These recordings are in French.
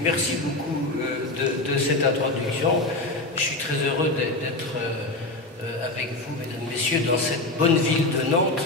Merci beaucoup de cette introduction. Je suis très heureux d'être avec vous, mesdames, messieurs, dans cette bonne ville de Nantes.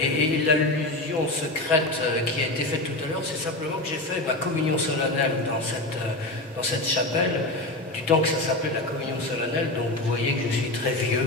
Et l'allusion secrète qui a été faite tout à l'heure, c'est simplement que j'ai fait ma communion solennelle dans cette chapelle, du temps que ça s'appelait la communion solennelle, donc vous voyez que je suis très vieux,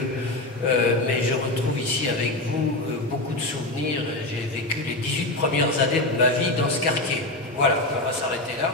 mais je retrouve ici avec vous beaucoup de souvenirs. J'ai vécu les 18 premières années de ma vie dans ce quartier. Voilà, on va s'arrêter là,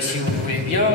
si vous voulez bien.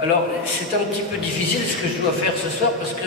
Alors, c'est un petit peu difficile ce que je dois faire ce soir, parce que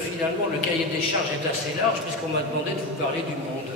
finalement, le cahier des charges est assez large, puisqu'on m'a demandé de vous parler du monde.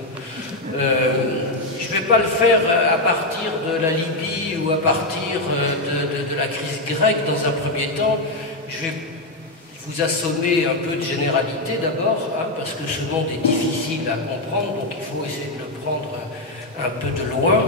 Je ne vais pas le faire à partir de la Libye ou à partir de la crise grecque dans un premier temps. Je vais vous assommer un peu de généralité d'abord, hein, parce que ce monde est difficile à comprendre, donc il faut essayer de le prendre un peu de loin.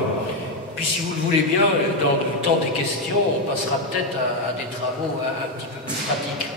Puis si vous le voulez bien, dans le temps des questions, on passera peut-être à des travaux un petit peu plus pratiques.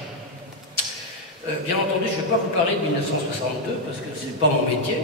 Bien entendu, je ne vais pas vous parler de 1962, parce que ce n'est pas mon métier.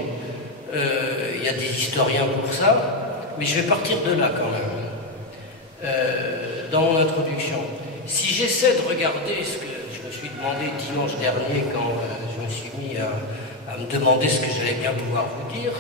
Il y a des historiens pour ça, mais je vais partir de là quand même, dans mon introduction. Si j'essaie de regarder ce que je me suis demandé dimanche dernier, quand je me suis mis à me demander ce que j'allais bien pouvoir vous dire,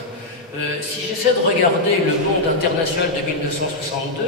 si j'essaie de regarder le monde international de 1962,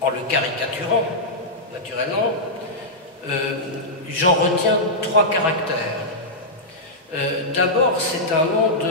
en le caricaturant, naturellement, j'en retiens trois caractères. D'abord, c'est un monde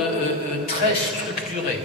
très structuré.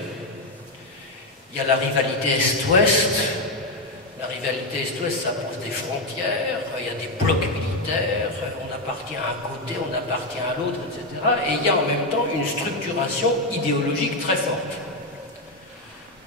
Il y a la rivalité Est-Ouest. La rivalité Est-Ouest, ça pose des frontières, il y a des blocs militaires, on appartient à un côté, on appartient à l'autre, etc. Et il y a en même temps une structuration idéologique très forte.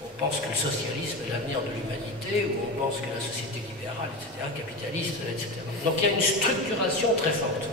On pense que le socialisme est l'avenir de l'humanité, ou on pense que la société libérale, etc., capitaliste, etc. Donc il y a une structuration très forte.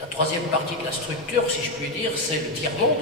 La troisième partie de la structure, si je puis dire, c'est le tiers-monde,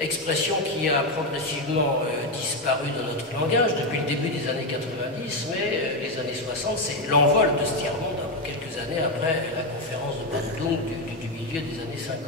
expression qui a progressivement disparu de notre langage depuis le début des années 90, mais les années 60, c'est l'envol de ce tiers-monde, quelques années après la conférence de Bandung du milieu des années 50.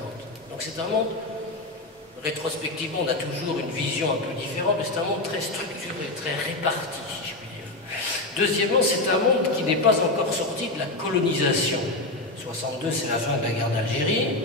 Donc c'est un monde, rétrospectivement, on a toujours une vision un peu différente, mais c'est un monde très structuré, très réparti, si je puis dire. Deuxièmement, c'est un monde qui n'est pas encore sorti de la colonisation. 62, c'est la fin de la guerre d'Algérie.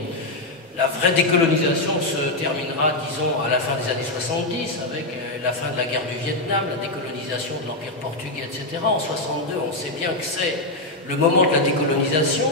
La vraie décolonisation se terminera, disons, à la fin des années 70, avec la fin de la guerre du Vietnam, la décolonisation de l'Empire portugais, etc. En 62, on sait bien que c'est le moment de la décolonisation,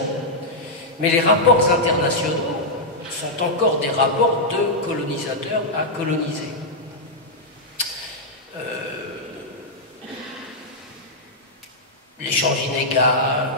mais les rapports internationaux sont encore des rapports de colonisateurs à coloniser. L'échange inégal,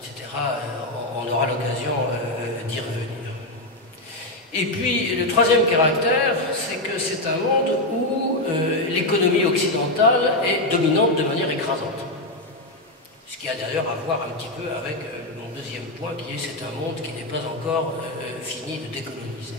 etc., on aura l'occasion d'y revenir. Et puis, le troisième caractère, c'est que c'est un monde où l'économie occidentale est dominante de manière écrasante. Ce qui a d'ailleurs à voir un petit peu avec mon deuxième point, qui est c'est un monde qui n'est pas encore fini de décoloniser.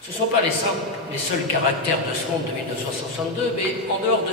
Ce ne sont pas les seuls caractères de ce monde de 1962, mais en dehors de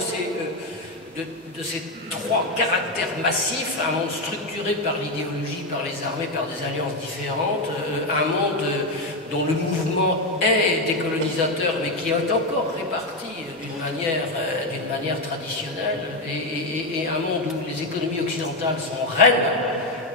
ces trois caractères massifs, un monde structuré par l'idéologie, par les armées, par des alliances différentes, un monde dont le mouvement est décolonisateur, mais qui est encore réparti d'une manière traditionnelle, et un monde où les économies occidentales sont reines.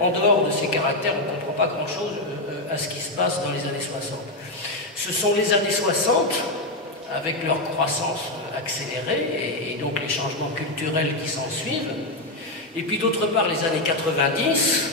En dehors de ces caractères, on ne comprend pas grand-chose à ce qui se passe dans les années 60. Ce sont les années 60, avec leur croissance accélérée, et donc les changements culturels qui s'en suivent, et puis d'autre part les années 90,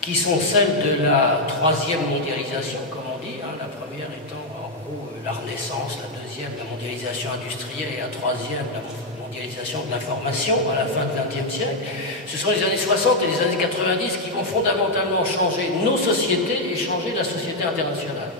qui sont celles de la troisième mondialisation, comme on dit, hein, la première étant en gros la Renaissance, la deuxième la mondialisation industrielle, et la troisième la mondialisation de l'information à la fin du XXe siècle. Ce sont les années 60 et les années 90 qui vont fondamentalement changer nos sociétés et changer la société internationale.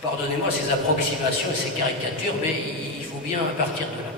Pardonnez-moi ces approximations et ces caricatures, mais il faut bien partir de là.